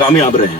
कामयाब रहे।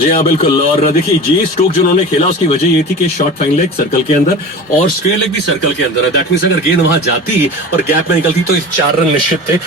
जी हाँ बिल्कुल। और देखिए ये स्ट्रोक जो उन्होंने खेला उसकी वजह ये थी कि शॉर्ट फाइन लेग सर्कल के अंदर और स्क्वेयर लेग भी सर्कल के अंदर है। दैट मींस अगर गेंद वहां जाती और गैप में निकलती तो 4 रन निश्चित थे।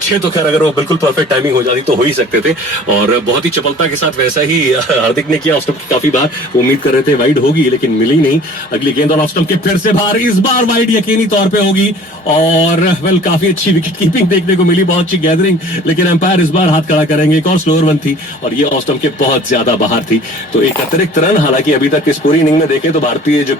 6 तो खैर अगर वो बिल्कुल परफेक्ट टाइमिंग हो जाती तो हो ही सकते थे। और बहुत ही चपलता के साथ वैसा ही हार्दिक ने किया। ऑफ स्टंप की काफी बार उम्मीद कर रहे थे वाइड होगी लेकिन मिली नहीं। अगली गेंद और ऑफ स्टंप के फिर से बाहर, इस बार वाइड यकीनी तौर पर होगी। और वेल काफी अच्छी विकेट कीपिंग देखने को मिली, बहुत अच्छी गैदरिंग, लेकिन एम्पायर इस बार हाथ खड़ा करेंगे। एक और स्लोअर वन थी और ये ऑफ स्टंप के बहुत ज्यादा बाहर थी। तो एक अतिरिक्त रन, हालांकि अभी तक इस पूरी इनिंग में देखें तो भारतीय जो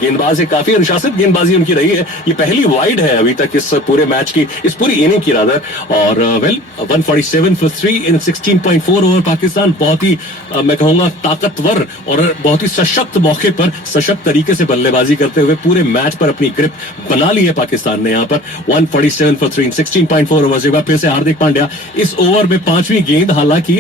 गेंदबाज है काफी अनुशासित गेंदबाजी उनकी रही है। ये पहली वाइड है अभी तक इस पूरे मैच की, इस पूरी इनिंग की रादर। और well 147 for 3 in 16.4 over. Pakistan बहुत ही मैं कहूंगा ताकतवर और बहुत ही सशक्त मौके पर सशक्त तरीके से बल्लेबाजी करते हुए पूरे मैच पर अपनी ग्रिप बना ली है पाकिस्तान ने। यहाँ पर 147 for 3 इन 16.4 ओवर। एक बार फिर से हार्दिक पांड्या इस ओवर में 5वीं गेंद। हालांकि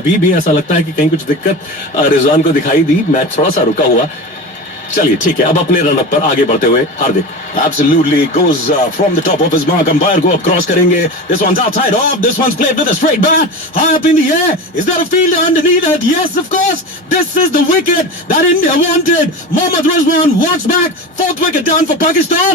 अभी भी ऐसा लगता है कि कहीं कुछ दिक्कत रिजवान को दिखाई दी, मैच थोड़ा सा रुका हुआ। चलिए ठीक है, अब अपने रन अप पर आगे बढ़ते हुए हार्दिक। Absolutely goes from the top of his mark. Umpire go up cross करेंगे. This one's outside off. This one's played with a straight bat. High up in the air. Is there a fielder underneath it? Yes, of course. This is the wicket that India wanted. Mohammad Rizwan walks back. 4th wicket down for Pakistan.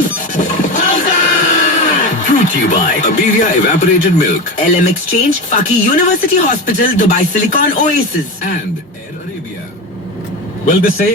Brought to you by Abelia Evaporated Milk. LM Exchange, Faki University Hospital, Dubai Silicon Oasis. And Air Arabia. Well, they say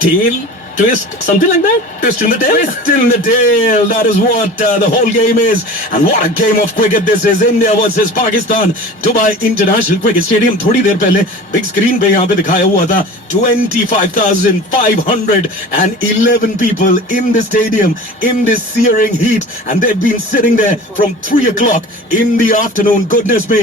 tail twist, something like that. Twist in the tail. Twist in the tail. That is what the whole game is. And what a game of cricket this is. India versus Pakistan. Dubai International Cricket Stadium. थोड़ी देर पहले big screen पे यहाँ पे दिखाया हुआ था 25,511 people in the stadium in this searing heat. And they've been sitting there from 3 o'clock in the afternoon. Goodness me.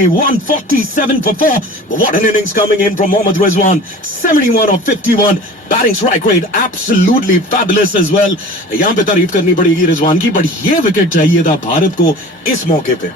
147 for 4. But what an innings coming in from Mohammad Rizwan. 71 of 51. Batting strike rate absolutely fabulous as well. यहाँ पे तारीफ करनी पड़ेगी रिजवान की, but ये wicket चाहिए था भारत को इस मौके पे।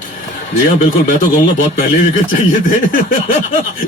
जी हाँ बिल्कुल, मैं तो कहूंगा बहुत पहले विकेट चाहिए थे।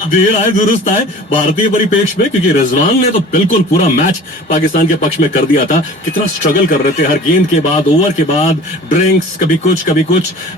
देर आए दुरुस्त आए भारतीय परिपेक्ष में, क्योंकि रिजवान ने तो बिल्कुल पूरा मैच पाकिस्तान के पक्ष में कर दिया था। कितना स्ट्रगल कर रहे थे हर गेंद के बाद, ओवर के बाद, ड्रिंक्स, कभी कुछ,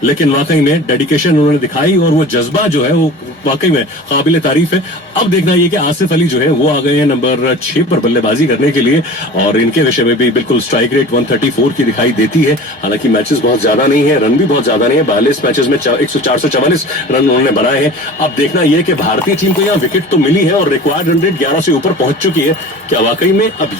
लेकिन वाकई में डेडिकेशन उन्होंने दिखाई और वो जज्बा जो है वो वाकई में काबिल तारीफ है। अब देखना ये कि आसिफ अली जो है वो आ गए हैं नंबर 6 पर बल्लेबाजी करने के लिए और इनके विषय में भी बिल्कुल स्ट्राइक रेट 134 की दिखाई देती है। हालांकि मैचेस बहुत ज्यादा नहीं है, रन भी बहुत ज्यादा नहीं है। 42 मैचेस में 444 रन उन्होंने बनाए हैं। अब देखना यह कि भारतीय टीम को यहाँ विकेट तो मिली है और रिक्वायर्ड रन रेट 11 से ऊपर पहुंच चुकी है। क्या वाकई में अब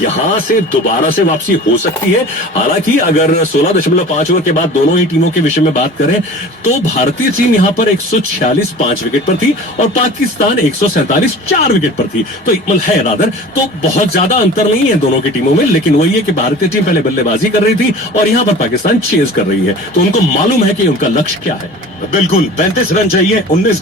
यहां से दोबारा से वापसी हो सकती है? हालांकि अगर 16.5 ओवर के बाद दोनों ही टीमों के विषय में बात करें तो भारतीय टीम यहां पर 146 5 विकेट पर थी और पाकिस्तान 147 4 विकेट पर थी। तो है रादर तो बहुत ज्यादा अंतर नहीं है दोनों की टीमों में, लेकिन वही है कि भारतीय टीम पहले बल्लेबाजी कर रही थी और यहां पर पाकिस्तान चेज कर रही है, तो उनको मालूम है कि उनका लक्ष्य क्या है। बिल्कुल 35 रन चाहिए 19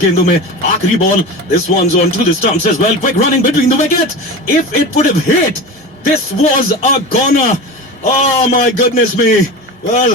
गेंदों में। आखिरी ball, this one's on to the stumps as well. Quick running between the wickets. If it would have hit, this was a goner. Oh my goodness me. Well,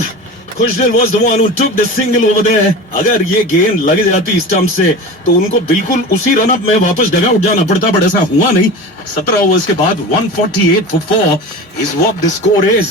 Khushdil was the one who took the single over there. अगर ये गेंद लग जाती stump से तो उनको बिल्कुल उसी रन अप में वापस डगआउट जाना पड़ता, बट ऐसा हुआ नहीं। 17 ओवर्स के बाद 148 for 4 is what the score is.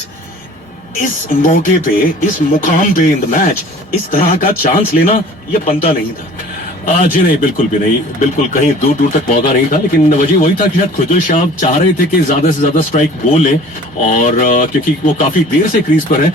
इस मौके पे, इस मुकाम पे इन द मैच इस तरह का चांस लेना ये बनता नहीं था। जी नहीं, बिल्कुल भी नहीं, बिल्कुल कहीं दूर दूर तक मौका नहीं था। लेकिन वजह वही था कि शायद खुदिल शाह चाह रहे थे कि ज्यादा से ज्यादा स्ट्राइक बोलें और क्योंकि वो काफी देर से क्रीज पर है।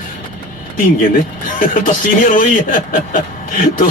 3 गेंदे तो सीनियर वही है। तो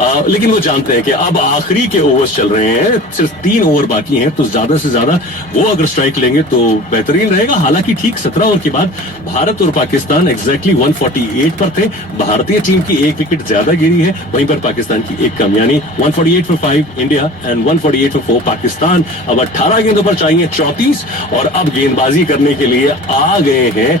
लेकिन वो जानते हैं कि अब आखिरी के ओवर्स चल रहे हैं, सिर्फ 3 ओवर बाकी हैं, तो ज्यादा से ज्यादा वो अगर स्ट्राइक लेंगे तो बेहतरीन रहेगा। हालांकि ठीक 17 ओवर के बाद भारत और पाकिस्तान एग्जैक्टली 148 पर थे। भारतीय टीम की 1 विकेट ज्यादा गिरी है, वहीं पर पाकिस्तान की 1 कम, यानी 148 for 5 India and 148 for 4 Pakistan. अब 18 गेंदों पर चाहिए 34 और अब गेंदबाजी करने के लिए आ गए हैं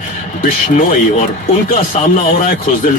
बिश्नोई और उनका सामना हो रहा है खुशदिल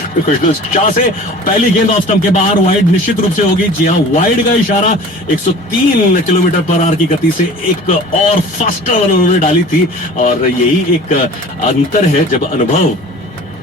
शाह से। पहली गेंद स्टंप के बाहर वाइड निश्चित रूप से होगी। जी हाँ, वाइड का इशारा। 103 किलोमीटर पर आवर की गति से एक और फास्टर रन उन्होंने डाली थी और यही एक अंतर है जब अनुभव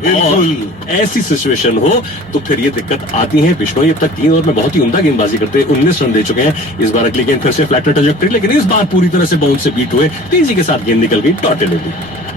और ऐसी सिचुएशन हो तो फिर ये दिक्कत आती है। बिश्नोई अब तक 3 ओवर में बहुत ही उम्दा गेंदबाजी करते हैं, 19 रन दे चुके हैं। इस बार अगली गेंद फिर से फ्लैटर ट्रैजेक्टरी, लेकिन इस बार पूरी तरह से बाउंस से बीट हुए, तेजी के साथ गेंद निकल गई टॉर्टेडोली।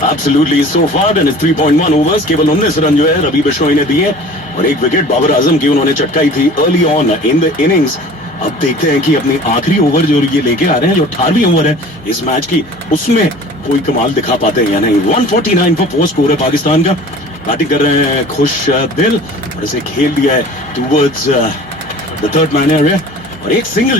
Absolutely, so far in his 3.1 overs केवल 19 रन जो है रवि बिश्नोई ने दिए और 1 विकेट बाबर आजम की उन्होंने चटकाई थी early on in the innings. अब देखते हैं कि अपनी आखिरी ओवर जो ये लेके आ रहे हैं, जो 18वीं ओवर है इस मैच की, उसमें कोई कमाल दिखा पाते हैं या नहीं। 149 पर 4 स्कोर है पाकिस्तान का। बैटिंग कर रहे हैं खुश दिल और इसे खेल दिया है towards the third man area और एक सिंगल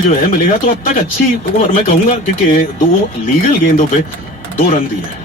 जो है मिलेगा। तो अब तक अच्छी ओवर मैं कहूंगा, क्योंकि 2 लीगल गेंदों पे 2 रन दिए हैं।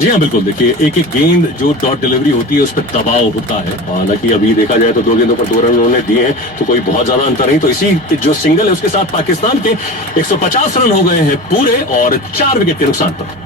जी हाँ, बिल्कुल। देखिए, एक एक गेंद जो डॉट डिलीवरी होती है उस पर दबाव होता है। हालांकि अभी देखा जाए तो 2 गेंदों पर 2 रन उन्होंने दिए हैं, तो कोई बहुत ज्यादा अंतर नहीं। तो इसी जो सिंगल है उसके साथ पाकिस्तान के 150 रन हो गए हैं पूरे और 4 विकेट के नुकसान पर।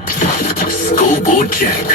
Scoreboard check.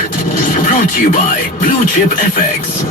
Brought to you by Blue Chip FX.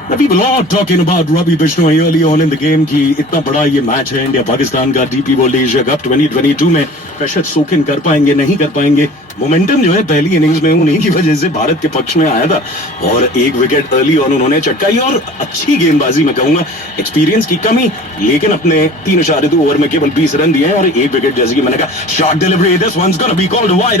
Now people are talking about Ravi Bishnoi early on in the game कि इतना बड़ा ये मैच है इंडिया पाकिस्तान का डीपी वर्ल्ड एशिया कप 2022 में, प्रेशर सोक इन कर पाएंगे नहीं कर पाएंगे। मोमेंटम जो है पहली इनिंग्स में उन्हीं की वजह से भारत के पक्ष में आया था और 1 विकेट अर्ली ऑन उन्होंने चटकाई और अच्छी गेंदबाजी में कहूंगा, एक्सपीरियंस की कमी, लेकिन अपने 3.2 ओवर में केवल 20 रन दिए हैं और 1 विकेट। जैसे कि मैंने कहा, shot delivery, this one's gonna be called wide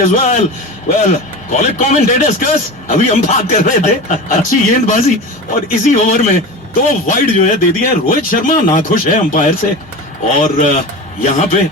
as well. Well, call it commentators cause, अभी हम बात कर रहे थे अच्छी गेंदबाजी और इसी ओवर में 2 वाइड जो है दे दिया। रोहित शर्मा नाखुश है अंपायर से और यहाँ पे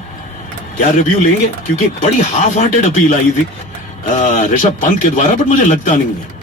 क्या रिव्यू लेंगे, क्योंकि बड़ी हाफ हार्टेड अपील आई थी ऋषभ पंत के द्वारा, बट मुझे लगता नहीं है।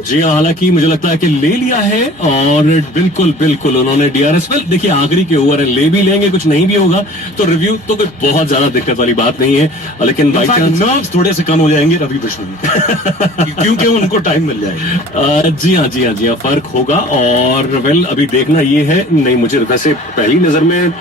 जी हाँ, हालांकि मुझे लगता है कि ले लिया है और बिल्कुल बिल्कुल उन्होंने डीआरएस। वेल देखिए, आखिरी के ओवर है, ले भी लेंगे, कुछ नहीं भी होगा तो रिव्यू तो कोई बहुत ज्यादा दिक्कत वाली बात नहीं है। लेकिन बाई चांस नर्व्स थोड़े से कम हो जाएंगे रवि बिश्नोई क्योंकि उनको टाइम मिल जाएगा। जी हाँ, फर्क होगा। और वेल अभी देखना ये है, नहीं मुझे वैसे पहली नजर में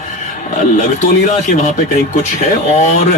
लग तो नहीं रहा कि वहां पे कहीं कुछ है और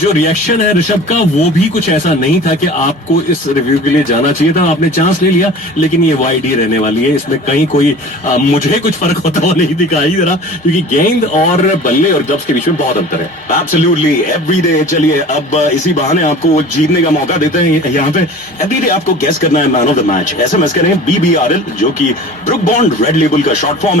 जो रिएक्शन है ऋषभ का वो भी कुछ ऐसा नहीं था कि आपको इस रिव्यू के लिए जाना चाहिए था। आपने चांस ले लिया, लेकिन ये वाइड ही रहने वाली है, इसमें कहीं कोई मुझे कुछ फर्क होता हुआ नहीं दिखाई दे रहा, क्योंकि गेंद और बल्ले और ग्लव्स के बीच में बहुत अंतर है। Absolutely everyday. चलिए अब इसी बहाने आपको जीतने का मौका देते हैं यहाँ पे। एवरीडे आपको गेस करना है man of the match. SMS करें BBRL, जो कि ब्रुक बॉन्ड रेड लेबल का शॉर्ट फॉर्म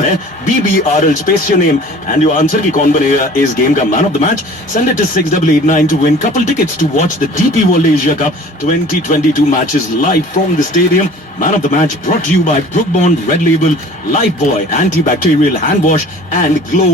है, BBRL space your name and your answer की कौन बनेगा इस गेम का man of the match. Send it to 6889 to win couple tickets to watch the DP World Asia Cup 2022 matches live from the stadium. Man of the match brought to you by Brook Bond Red Label, Lifebuoy antibacterial hand wash and Glow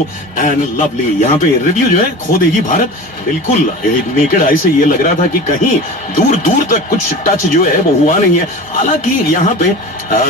and Lovely। यहाँ पे review जो है खो देगी भारत। बिल्कुल naked eye से ये लग रहा था कि कहीं दूर दूर तक कुछ टच जो है वो हुआ नहीं है। हालांकि यहाँ पे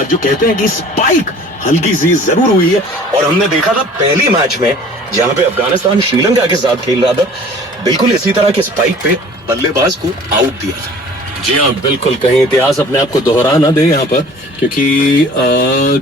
जो कहते हैं कि स्पाइक हल्की सी जरूर हुई है और हमने देखा था पहली मैच में जहां पे अफगानिस्तान श्रीलंका के साथ खेल रहा था, बिल्कुल इसी तरह के स्पाइक पे बल्लेबाज को आउट दिया था। जी हाँ, बिल्कुल कहीं इतिहास अपने आप को दोहरा ना दे यहाँ पर, क्योंकि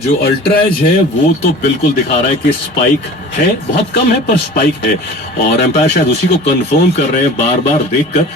जो अल्ट्रा एज है वो तो बिल्कुल दिखा रहा है कि स्पाइक है, बहुत कम है पर स्पाइक है और एम्पायर शायद उसी को कंफर्म कर रहे हैं बार बार देखकर।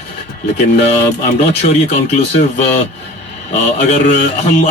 लेकिन आई एम नॉट श्योर ये कंक्लूसिव, अगर हम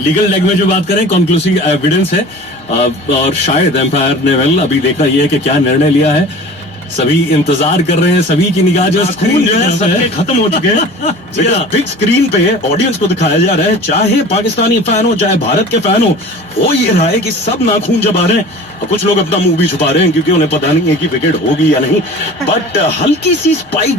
लीगल लैंग्वेज में बात करें, कंक्लूसिव एविडेंस है और शायद एम्पायर ने वेल अभी देखना यह है कि क्या निर्णय लिया है। सभी इंतजार कर रहे हैं, सभी की निगाह जो स्क्रीन जो है सबके खत्म हो चुके हैं। बिग स्क्रीन पे ऑडियंस को दिखाया जा रहा है, चाहे पाकिस्तानी फैन हो चाहे भारत के फैन हो ये रहा है कि सब नाखून जमा रहे हैं और कुछ लोग अपना मुंह भी छुपा रहे हैं क्योंकि उन्हें पता नहीं है कि विकेट होगी या नहीं। बट हल्की सी स्पाइक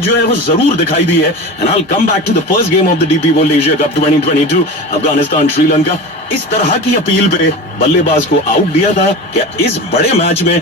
जो है वो जरूर दिखाई दी है। And I will come back to the first game of the DP World Asia Cup 2022, Afghanistan Sri Lanka. इस तरह की अपील पे बल्लेबाज को आउट दिया था। क्या इस बड़े मैच में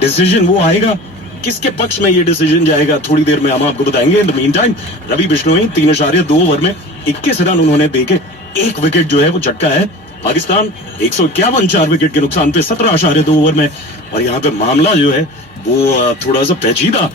डिसीजन वो आएगा, किसके पक्ष में ये डिसीजन जाएगा, थोड़ी देर में हम आपको बताएंगे। In the meantime Ravi Bishnoi 3.2 over में 21 रन उन्होंने देके 1 विकेट जो है वो चटका है। पाकिस्तान 151 4 विकेट के नुकसान पे 17.2 ओवर में। और यहाँ पे मामला जो है वो थोड़ा सा पेचीदा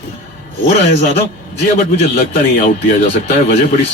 हो रहा है ज्यादा। जी हाँ, बट मुझे लगता नहीं आउट दिया जा सकता है। वजह बड़ी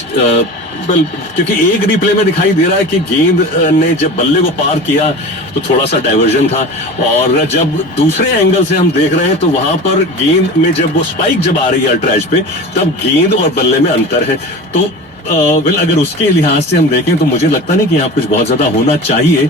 क्योंकि एक रिप्ले में दिखाई दे रहा है कि गेंद ने जब बल्ले को पार किया तो थोड़ा सा डाइवर्जन था और जब दूसरे एंगल से हम देख रहे हैं तो वहां पर गेंद में जब वो स्पाइक जब आ रही है ट्रैश पे, तब गेंद और बल्ले में अंतर है। तो अगर उसके लिहाज से हम देखें तो मुझे लगता नहीं कि यहाँ कुछ बहुत ज्यादा होना चाहिए,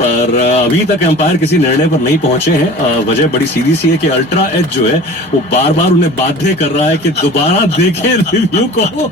पर अभी तक एम्पायर किसी निर्णय पर नहीं पहुंचे हैं। वजह बड़ी सीधी सी है कि अल्ट्रा एज जो है वो बार बार उन्हें बाध्य कर रहा है कि दोबारा देखें रिव्यू को।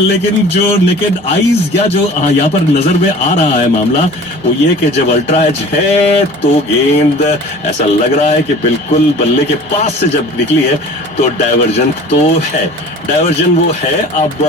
लेकिन जो नेकेड आईज या जो यहाँ पर नजर में आ रहा है मामला वो ये कि जब अल्ट्रा एज है तो गेंद ऐसा लग रहा है कि बिल्कुल बल्ले के पास से जब निकली है तो डाइवर्जन तो है, डाइवर्जन वो है। अब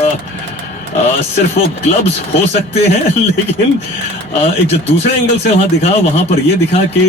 सिर्फ वो ग्लव्स हो सकते हैं, लेकिन एक जो दूसरे एंगल से वहां दिखा, वहां पर ये दिखा कि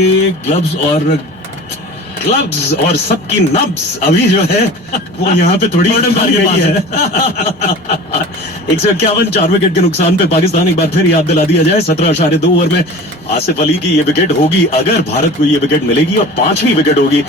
ग्लव्स और क्लब्स और सबकी नब्स अभी जो है वो यहाँ पे थोड़ी थर्ड अंपायर के गई है। 151 4 विकेट के नुकसान पे पाकिस्तान एक बार फिर याद दिला दिया जाए 17.2 ओवर में आसिफ अली की ये विकेट होगी अगर भारत को ये विकेट मिलेगी और 5वीं विकेट होगी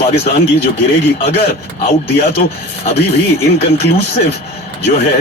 पाकिस्तान की जो गिरेगी अगर आउट दिया तो अभी भी इनकंक्लूसिव जो है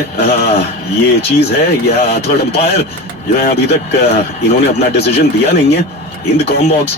ये चीज है या थर्ड अंपायर जो है अभी तक इन्होंने अपना डिसीजन दिया नहीं है इन द कॉम बॉक्स।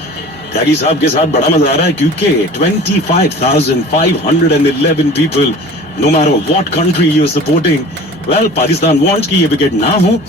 त्यागी साहब के साथ बड़ा मजा आ रहा है क्योंकि 25,511 people no matter what country you are supporting well Pakistan wants कि ये विकेट ना हो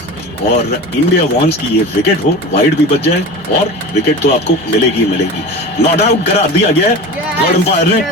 और इंडिया वांट्स कि ये विकेट हो वाइड भी बच जाए और विकेट तो आपको मिलेगी मिलेगी। नॉट आउट करार दिया गया है थर्ड अंपायर ने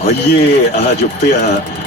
और ये जो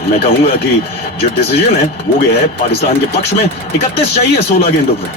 मैं कहूंगा कि जो डिसीजन है वो गया है पाकिस्तान के पक्ष में। 31 चाहिए 16 गेंदों में।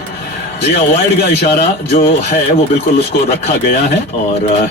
जी हाँ, वाइड का इशारा जो है वो बिल्कुल उसको रखा गया है और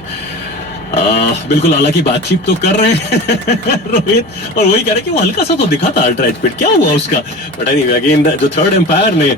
बिल्कुल हालांकि बातचीत तो कर रहे हैं रोहित और वही कह रहे हैं कि वो हल्का सा तो दिखा था अल्ट्रा स्पीड क्या हुआ उसका बट एनीवे अगेन जो थर्ड एम्पायर ने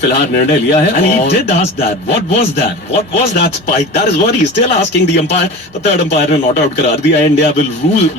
फिलहाल निर्णय लिया है And he did ask that. What was that? What was that spike? That is what he's still asking the umpire. The third umpire ने not out करार दिया. India will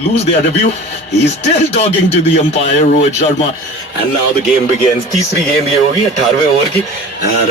lose their review. He's still talking to the umpire Rohit Sharma. And now the game begins. तीसरी गेंद ये होगी 18वें over की।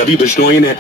रवि बिश्नोई ने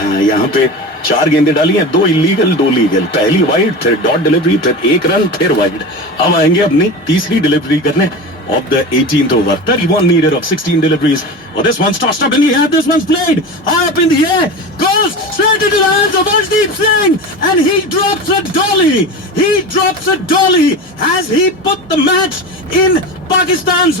यहाँ पे 4 गेंदें डाली हैं 2 इलीगल 2 लीगल। पहली वाइड फिर डॉट डिलीवरी फिर 1 रन फिर वाइड। अब आएंगे अपनी तीसरी डिलीवरी करने of the 18th over. 31 needed of 16 deliveries. Oh, this one's tossed up in the air. This one's played high up in the air. Goes straight into the hands of Arshdeep Singh. And he drops a dolly. He drops a dolly as he put the match in Pakistan's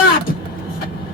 lap.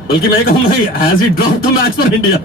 बल्कि मैं कहूंगा has he drop the match for India.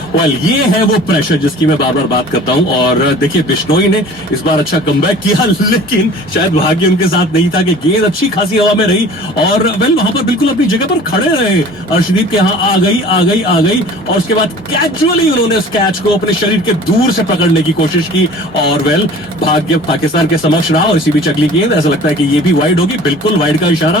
Well ये है वो pressure जिसकी मैं बार बार बात करता हूं और देखिए बिश्नोई ने इस बार अच्छा कमबैक किया लेकिन शायद भाग्य उनके साथ नहीं था कि गेंद अच्छी खासी हवा में रही और वेल वहां पर बिल्कुल अपनी जगह पर खड़े रहे। अर्शदीप के यहाँ आ गई और उसके बाद कैजुअली उन्होंने उस कैच को अपने शरीर के दूर से पकड़ने की कोशिश की और वेल भाग्य पाकिस्तान के समक्ष रहा और इसी बीच अगली गेंद ऐसा लगता है कि ये भी वाइड होगी बिल्कुल वाइड का इशारा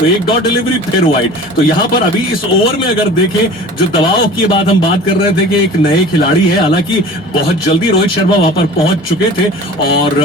तो 1 डॉट डिलीवरी फिर वाइड। तो यहाँ पर अभी इस ओवर में अगर देखें जो दबाव की बात हम बात कर रहे थे कि एक नए खिलाड़ी है हालांकि बहुत जल्दी रोहित शर्मा वहां पर पहुंच चुके थे और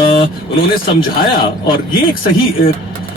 उन्होंने समझाया और ये एक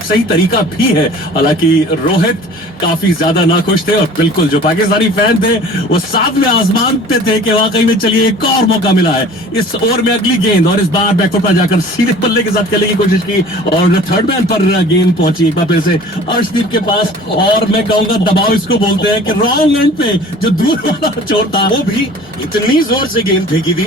सही तरीका भी है। हालांकि रोहित काफी ज्यादा नाखुश थे और बिल्कुल जो पाकिस्तानी फैन थे वो सातवें आसमान पे थे कि वाकई में चलिए एक और मौका मिला है। इस ओवर में अगली गेंद और इस बार बैकफुट पर जाकर सीधे बल्ले के साथ खेलने की कोशिश की और थर्ड मैन पर गेंद पहुंची एक बार फिर से अर्शदीप के पास और मैं कहूंगा दबाव इसको बोलते हैं कि रॉन्ग एंड पे जो दूर वाला चोर था वो भी इतनी जोर से गेंद फेंकी थी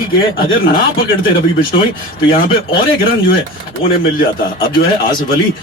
कि अगर ना पकड़ते रवि बिश्नोई तो यहाँ पे और एक रन जो है उन्हें मिल जाता। अब जो है आसिफ अली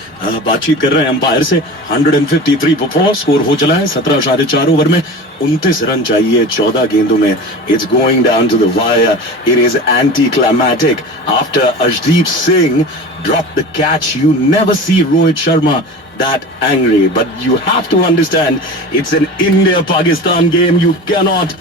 बातचीत कर रहे हैं अंपायर से 153 पर 4 स्कोर हो चला है 17.4 ओवर में 29 रन चाहिए 14 गेंदों में। It's going down to the wire it is anticlimactic after Arshdeep Singh drop the catch. You never see Rohit Sharma that angry but you have to understand it's an India-Pakistan game. You cannot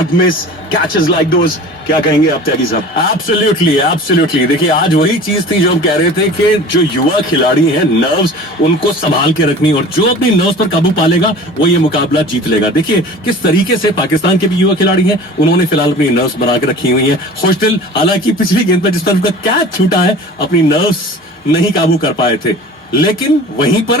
miss catches like those. क्या कहेंगे आप त्यागी साहब? Absolutely देखिए आज वही चीज थी जो हम कह रहे थे कि जो युवा खिलाड़ी हैं नर्व्स उनको संभाल के रखनी और जो अपनी नर्व्स पर काबू पालेगा वो ये मुकाबला जीत लेगा। देखिए किस तरीके से पाकिस्तान के भी युवा खिलाड़ी हैं उन्होंने फिलहाल अपनी नर्व्स बना के रखी हुई हैं खुशदिल। हालांकि पिछली गेंद पर जिस तरह उनका कैच छूटा है अपनी नर्व्स नहीं काबू कर पाए थे लेकिन वहीं पर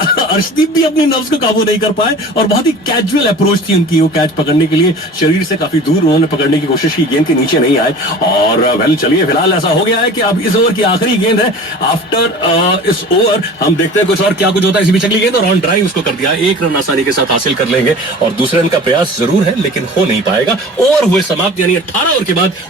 अर्शदीप भी अपनी नर्व्स को काबू नहीं कर पाए और बहुत ही कैजुअल अप्रोच थी उनकी वो कैच पकड़ने के लिए शरीर से काफी दूर उन्होंने पकड़ने की कोशिश की गेंद के नीचे नहीं आए और वेल चलिए फिलहाल ऐसा हो गया है कि अब इस ओवर की आखिरी गेंद है। आफ्टर इस ओवर हम देखते हैं कुछ कुछ होता है। इसी बीच अगली गेंद और ऑन ड्राइव उसको कर दिया 1 रन आसानी के साथ हासिल कर लेंगे और दूसरे रन का प्रयास जरूर है लेकिन हो नहीं पाएगा। ओवर हुए समाप्त यानी 18 ओवर के बाद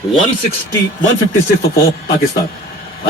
156 for 4 Pakistan.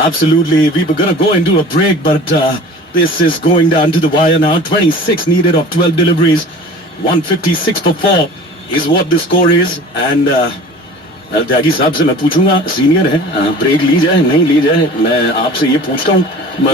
Absolutely. We were going to go into a break, but this is going down to the wire now. 26 needed of 12 deliveries. 156 for 4 is what the score is. And त्यागी साहब से मैं पूछूंगा, senior है, break ली जाए नहीं ली जाए, मैं आपसे ये पूछता हूँ।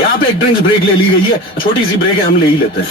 यहाँ पे एक ड्रिंक्स ब्रेक ले ली गई है, छोटी सी ब्रेक है, हम ले ही लेते हैं।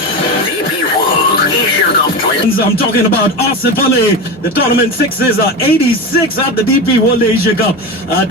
I'm talking about Asif Ali. The tournament sixes are 86 at the DP World Asia Cup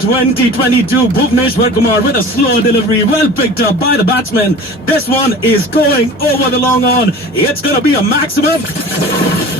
2022. Bhuvneshwar Kumar with a slow delivery, well picked up by the batsman. This one is going over the long on. It's going to be a maximum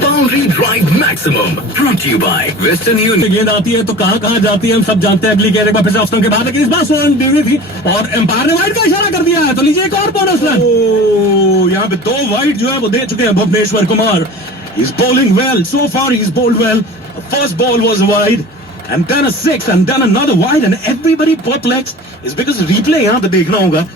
Boundary Drive Maximum. Brought to you by Western Union. गेंद आती है तो कहां कहां जाती है हम सब जानते हैं। अगली गेंद एक बार फिर से ऑफ के बाद, लेकिन इस बार सोलन डिग्री थी और एम्पायर ने वाइड का इशारा कर दिया है, तो लीजिए एक और बोनस रन। यहाँ पे 2 वाइड जो है वो दे चुके हैं Bhuvneshwar Kumar. He's bowling well. So far he's bowled well. The first ball was wide and then a 6 and then another wide and everybody perplexed is because replay यहाँ पे देखना होगा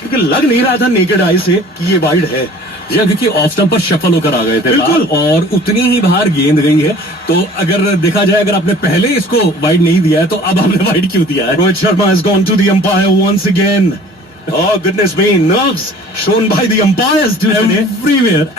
क्योंकि लग नहीं रहा था नेकेड आई से कि ये वाइड है। जी क्योंकि ऑफ स्टंप पर शफल होकर आ गए थे बिल्कुल। और उतनी ही बाहर गेंद गई है, तो अगर देखा जाए अगर आपने पहले इसको वाइड नहीं दिया है तो अब आपने वाइड क्यों दिया है। Rohit Sharma has gone to the umpire once again. Oh goodness me, nerves shown by the umpires today.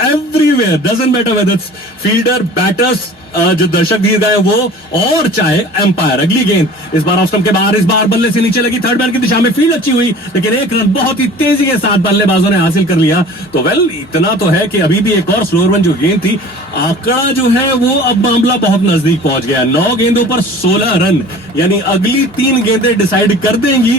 Everywhere doesn't matter whether it's fielder, batters, जो दर्शक भी गए वो और चाहे एम्पायर। अगली गेंद इस बार ऑफ स्टंप के बाहर, इस बार बल्ले से नीचे लगी, थर्ड मैन की दिशा में, फील्ड अच्छी हुई लेकिन एक रन बहुत ही तेजी के साथ बल्लेबाजों ने हासिल कर लिया। तो वेल इतना तो है कि अभी भी एक और स्लोअर वन जो गेंद थी, आंकड़ा जो है वो अब मामला बहुत नजदीक पहुंच गया। 9 गेंदों पर 16 रन, यानी अगली 3 गेंदें डिसाइड कर देंगी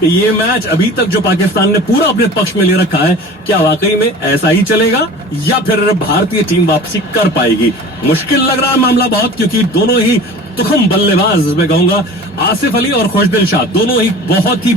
कि ये मैच अभी तक जो पाकिस्तान ने पूरा अपने पक्ष में ले रखा है, क्या वाकई में ऐसा ही चलेगा या फिर भारतीय टीम वापसी कर पाएगी। मुश्किल लग रहा है मामला बहुत, क्योंकि दोनों ही तुखम बल्लेबाज, मैं कहूंगा आसिफ अली और खुशदिल शाह, दोनों ही बहुत ही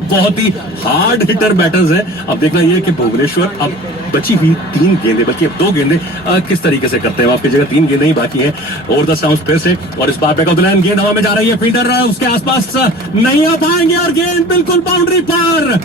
हार्ड हिटर बैटर्स हैं। अब देखना यह है कि भुवनेश्वर अब बची हुई 3 गेंदें, बल्कि अब 2 गेंदें किस तरीके से करते हैं। आपकी जगह 3 गेंदें ही बाकी हैं। ओवर द स्टंप्स फिर से, और इस बार बैकऑफ गेंद हवा में जा रही है, फील्डर उसके आसपास नहीं आ पाएंगे और गेंद बिल्कुल बाउंड्री पर।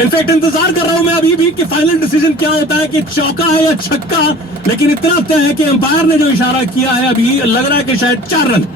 इनफैक्ट इंतजार कर रहा हूं मैं अभी भी कि फाइनल डिसीजन क्या होता है, कि चौका है या छक्का, लेकिन इतना तय है कि एम्पायर ने जो इशारा किया है अभी लग रहा है कि शायद 4 run.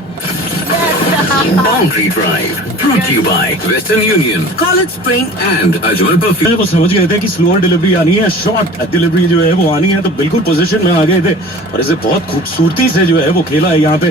Boundary Drive. Brought to you by Western Union. College Spring And Ajmal Perfume. वो समझ गए थे कि स्लोअर डिलीवरी आनी है, शॉर्ट डिलीवरी जो है वो आनी है, तो बिल्कुल पोजीशन में आ गए थे और इसे बहुत खूबसूरती से जो है वो खेला है यहाँ पे।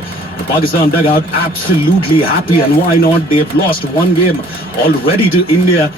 Pakistan dugout absolutely happy and why not, they have lost 1 game already to India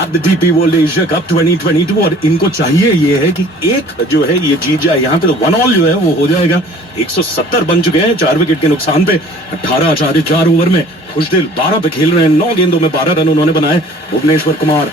at the DP World Asia Cup 2022 और इनको चाहिए ये है कि एक जो है ये जीत जाए। यहाँ पे तो 1 ऑल जो है वो हो जाएगा। 170 बन चुके हैं 4 विकेट के नुकसान पे। 18/4 ओवर में खुशदिल 12 पे खेल रहे हैं, 9 गेंदों में 12 रन उन्होंने बनाए। Bhuvneshwar Kumar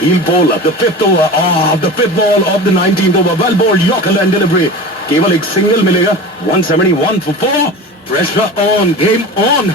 he'll bowl the 5th over the 5th ball of the 19th over, well bowled Yorker and delivery, केवल एक सिंगल मिलेगा। 171 for 4, pressure on, game on।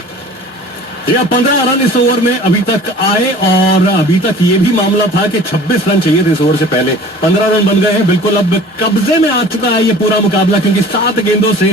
या 15 रन इस ओवर में अभी तक आए और अभी तक ये भी मामला था कि 26 रन चाहिए थे इस ओवर से पहले। 15 रन बन गए हैं, बिल्कुल अब कब्जे में आ चुका है ये पूरा मुकाबला, क्योंकि 7 गेंदों से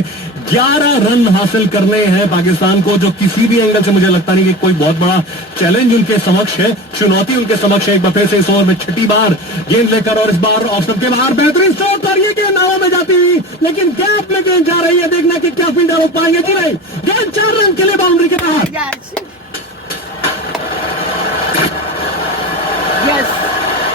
11 रन हासिल करने हैं पाकिस्तान को, जो किसी भी एंगल से मुझे लगता नहीं कि कोई बहुत बड़ा चैलेंज उनके समक्ष है, चुनौती उनके समक्ष है। एक बार फिर से इस ओवर में 6ठी बार गेंद लेकर, और इस बार ऑफ स्टंप के बाहर बेहतरीन स्ट्रोक पर ये गेंद हवा में जाती हुई, लेकिन गैप में गेंद जा रही है। देखना कि क्या फील्डर रोक पाएंगे। जी नहीं, गेंद 4 रन के लिए बाउंड्री के बाहर।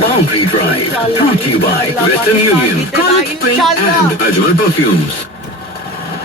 Boundary Drive. Brought to you by Western Union. College Spring And Ajmal Perfumes.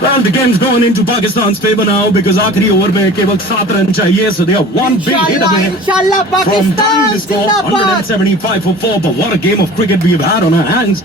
Well, the game's gone into Pakistan's favor now because आखिरी ओवर में केवल 7 रन चाहिए, so they are one big hit away Inshallah, from tying Pakistan the score. Zindabad. 175 for 4, but what a game of cricket we've had on our hands.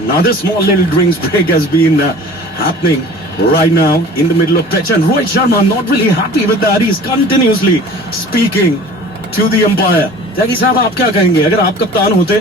Another small little drinks break has been happening right now in the middle of pitch, and Rohit Sharma not really happy with that. He's continuously speaking to the umpire. जैकी साहब, आप क्या कहेंगे अगर आप कप्तान होते,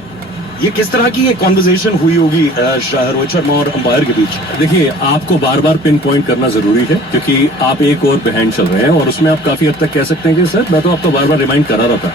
ये किस तरह की ये कॉन्वर्सेशन हुई होगी रोहित शर्मा और अंपायर के बीच? देखिए, आपको बार बार पिन पॉइंट करना जरूरी है, क्योंकि आप एक ओवर पे हैंड चल रहे हैं और उसमें आप काफी हद तक कह सकते हैं कि सर मैं तो आपको बार बार रिमाइंड करा रहा था।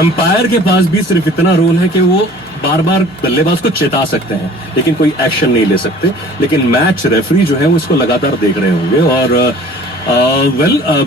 अंपायर के पास भी सिर्फ इतना रोल है कि वो बार बार बल्लेबाज को चेता सकते हैं, लेकिन कोई एक्शन नहीं ले सकते। लेकिन मैच रेफरी जो है वो इसको लगातार देख रहे होंगे और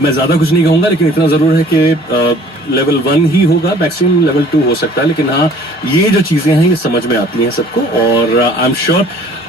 मैं ज्यादा कुछ नहीं कहूंगा, लेकिन इतना जरूर है कि लेवल 1 ही होगा, मैक्सिमम लेवल 2 हो सकता है। लेकिन हाँ, ये जो चीजें हैं ये समझ में आती हैं सबको, और I am sure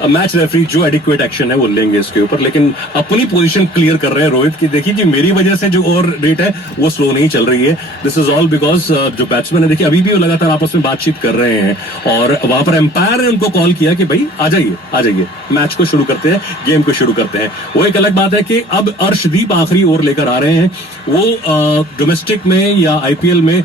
match referee जो एडिक्वेट एक्शन है वो लेंगे इसके ऊपर। लेकिन अपनी पोजीशन क्लियर कर रहे हैं रोहित की, देखिए कि मेरी वजह से जो ओवर रेट है वो स्लो नहीं चल रही है। दिस इज ऑल बिकॉज जो बैट्समैन है, देखिए अभी भी वो लगातार आपस में बातचीत कर रहे हैं, और वहां पर एम्पायर ने उनको कॉल किया कि भाई आ जाइए मैच को शुरू करते हैं, गेम को शुरू करते हैं। वो एक अलग बात है कि अब अर्शदीप आखिरी ओवर लेकर आ रहे हैं। वो डोमेस्टिक में या IPL में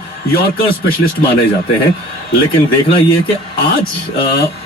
यॉर्कर स्पेशलिस्ट माने जाते हैं, लेकिन देखना यह है कि आज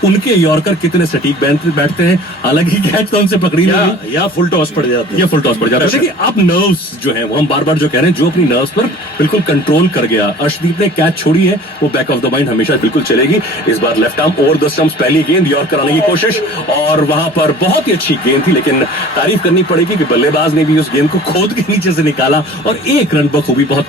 उनके यॉर्कर कितने सटीक बैठते हैं। हालांकि कैच तो उनसे पकड़ी नहीं, या फुल टॉस पड़ जाते हैं, ये फुल टॉस पड़ जाता है। देखिए आप नर्व्स जो है वो हम बार बार जो कह रहे हैं, जो अपनी नर्व्स पर बिल्कुल कंट्रोल कर गया। अर्शदीप ने कैच छोड़ी है, वो बैक ऑफ द माइंड हमेशा बिल्कुल चलेगी। इस बार left arm over the stumps, पहली गेंद यॉर्कर कराने की कोशिश, और वहां पर बहुत ही अच्छी गेंद थी, लेकिन तारीफ करनी पड़ेगी कि बल्लेबाज ने भी उस गेंद को खोद के नीचे से निकाला और एक रन बखूबी बहुत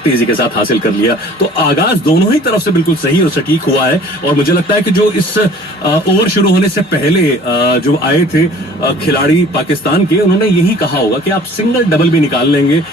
तेजी के साथ हासिल कर लिया। तो आगाज दोनों ही तरफ से बिल्कुल सही और सटीक हुआ है, और मुझे लगता है कि जो इस ओवर शुरू होने से पहले जो आए थे खिलाड़ी पाकिस्तान के, उन्होंने यही कहा होगा कि आप सिंगल डबल भी निकाल लेंगे,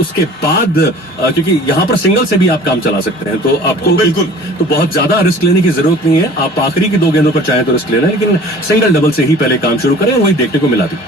उसके बाद क्योंकि यहां पर सिंगल से भी आप काम चला सकते हैं, तो आपको बिल्कुल तो बहुत ज्यादा रिस्क लेने की जरूरत नहीं है। आप आखिरी की 2 गेंदों पर चाहें तो रिस्क लेना है, लेकिन सिंगल डबल से ही पहले काम शुरू करें, वही देखने को मिला थी।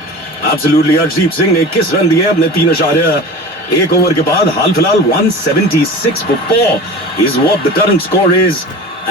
एब्सोल्युटली। अर्शदीप सिंह ने 21 रन दिए अपने 3.1 ओवर के बाद। हाल फिलहाल 176 for 4 is what the current score is,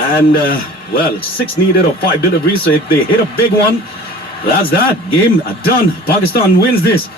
and well, 6 needed of 5 deliveries, so if they hit a big one, that's that, game done, Pakistan wins this।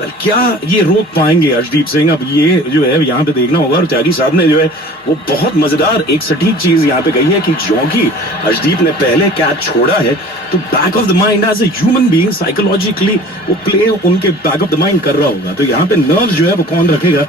well, क्या ये रोक पाएंगे अर्शदीप सिंह? अब ये जो है यहाँ पे देखना होगा, और त्यागी साहब ने जो है वो बहुत मजेदार एक सटीक चीज यहाँ पे कही है कि क्योंकि अर्शदीप ने पहले कैच छोड़ा है, तो back of the mind as a human being psychologically वो प्ले उनके बैक ऑफ द माइंड कर रहा होगा। तो यहाँ पे नर्व्स जो है वो कौन रखेगा,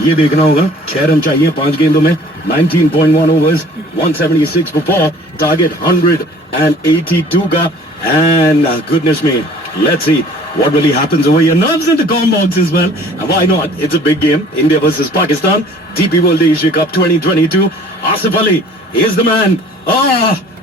ये देखना होगा। 6 रन चाहिए 5 गेंदों में, 19.1 ओवर्स, 176 for 4, टारगेट 182 का, and goodness me, let's see what really happens over here. Nerves in the com box as well, and why not? It's a big game, India versus Pakistan, DP World Asia Cup 2022. Asif Ali is the man.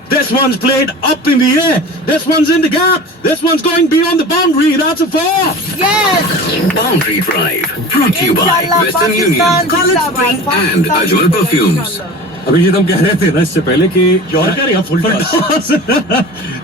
This one's played up in the air. This one's in the gap. This one's going beyond the boundary. That's a 4. Yes! Boundary Drive. Brought to you by Inshallah, Western Pakistan Union, College Zindabad, Spring and Ajmal Perfumes. अभी ये हम कह रहे थे ना इससे पहले कि यॉर्कर या फुल टॉस?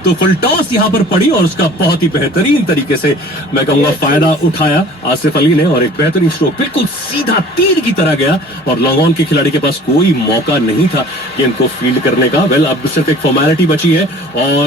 तो फुल टॉस यहां पर पड़ी और उसका बहुत ही बेहतरीन तरीके से मैं कहूंगा फायदा उठाया आसिफ अली ने, और एक बेहतरीन स्ट्रोक बिल्कुल सीधा तीर की तरह गया, और लॉन्ग ऑन के खिलाड़ी के पास कोई मौका नहीं था गेंद को फील्ड करने का। वेल अब सिर्फ एक फॉर्मेलिटी बची है, और